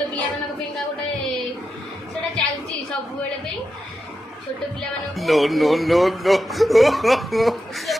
छोट पिला मानक पेंगा गोटे सेटा चलची सब बेले पे छोट पिला मानक नो नो नो नो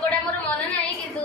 गोटा मोर मन नाही किंतु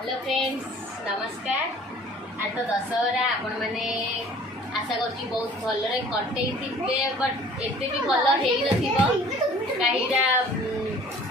हेलो फ्रेंड्स नमस्कार। आज तो दशहरा आपण मैंने आशा कर बहुत भल कटे बट एत भी भल हो कहीं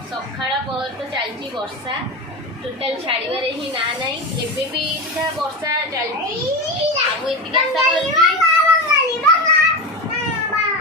सकाळ पहर तो चलती वर्षा टोटाल छाड़बार ही ना ना एवं भी वर्षा चलती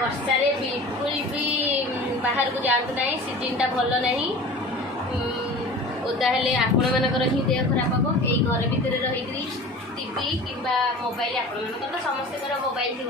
वर्षा बिल्कुल भी बाहर को जातु ना सीजन टा भल नहीं ओदा हेले आपण मानकर ही देह खराब हम यही घर भितर रही टीवी कि मोबाइल आपण मानकर तो समस्त मोबाइल थी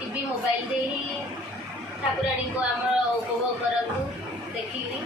टीवी मोबाइल दे ही ठाकुराणी को आम उपभोग करूँ देखिकी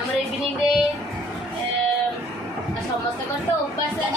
आमर इवनिंग रे समस्त तो उपास आज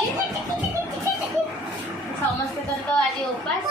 समस्त तो आज उपास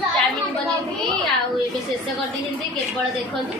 चाउमिन बनई आए शेष कर केवल देखते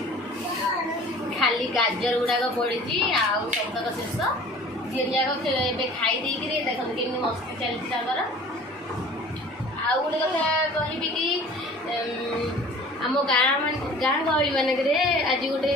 खाली गाजर गुड़ाक पड़ी सबतक शेष झील जाक खाई देख कमी मस्ती चलती आउ गोटे कथा कहि कि आम गाँ गहली मानक आज गोटे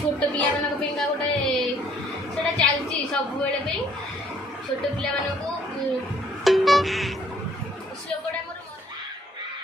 छोट पिला मानक पेंगा गोटे सेटा चलची सब बेले पे छोट पिला मानक श्लोकटा मोर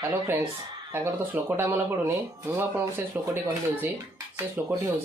हेलो फ्रेंड्स ताकर तो श्लोकटा मन पड़ुनी मुझे आपको से श्लोकटी कहीदे से श्लोकटी हूँ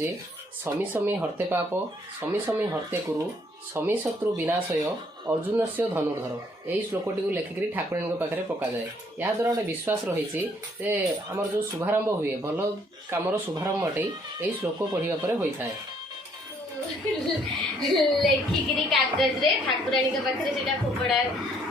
समी समी हर्ते पाप समी समी हर्ते कुरु समी शत्रु विनाशय अर्जुन से धनुर्धर यही श्लोकटी को लेखिकी ठाकुराणी पाखे पक जाए या द्वारा गोटे विश्वास रही आमर जो शुभारंभ हुए भल कमर शुभारंभ अटे यही श्लोक पढ़ा पर होता है लेखिकी कागज रे ठाकुराणी पाखे से फोपड़ा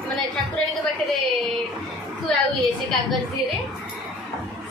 माने ठाकुराणी पाखे खुआ हुए से कागज रे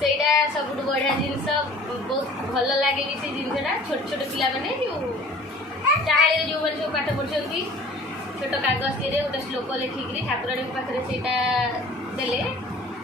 सेटा सब बढ़िया जिनस बहुत भल लगे भी से जिनसा छोट छोट पिला माने चाहे जो मैंने सब पाठ पढ़ी छोट कागज रे गोटे श्लोक लिखिकी ठाकुराणी पाखे से देले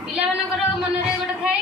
पिला मन में गोटे थाए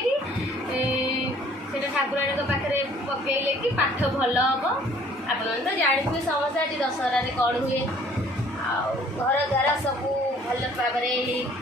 कि ठाकुराणी पाखे पकईले कि पाठ भल हम आपण तो जानते समस्या आज दशहरा कौन हुए घर द्वार सब भल भाव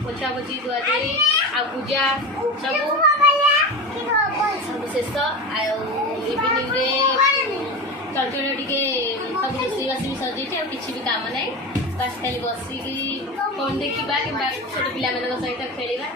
पोछा पोछी धुआ धुई आ पूजा सब शेष इवनिंग रे चलचल टे सब रोसईबास भी सजी किसी भी काम ना बस खाली बसिकी फोन देखा कि छोट पिला सहित खेलवा